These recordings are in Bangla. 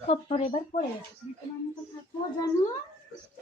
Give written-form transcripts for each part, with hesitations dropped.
খপ্পর এবার পড়ে গেছে, তুমি তোমার মতো থাকো জানো।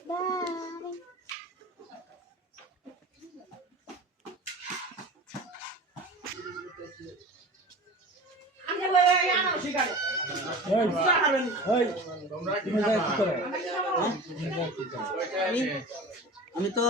বাই। আমি তো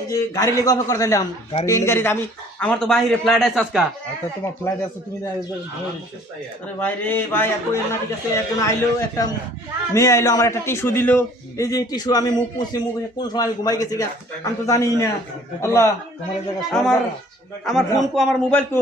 এই যে গাড়ি লেগে অফার করছিলাম ট্রেন গাড়ি আমি আমার তো বাইরে ফ্লাইট আছে আজকে আচ্ছা তোমার ফ্লাইট আছে তুমি আরে ভাই রে ভাই আর কই না ঠিক আছে একজন আইলো একটা মেয়ে আইলো আমার একটা টিস্যু দিল এই যে টিস্যু আমি মুখ মুছি মুখ কোন সময় আমি ঘুমাই গেছি আমি তো জানি না আল্লাহ আমার আমার ফোন কো আমার মোবাইল কো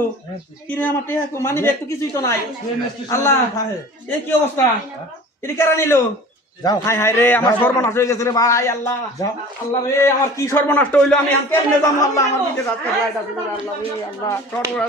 কি রে আমার টেহা কো মানি ব্যাগ তো কিছুই তো নাই আল্লাহ এই কি অবস্থা এটা কারা নিলো হাই হাই রে আমার সর্বনাশ হয়ে গেছে রে ভাই আল্লাহ আল্লাহ রে আমার কি সর্বনাশ হইলো আমি কেমনে যাবো আল্লাহ আমার দিকে আল্লাহ রে আল্লাহ সর্বনাশ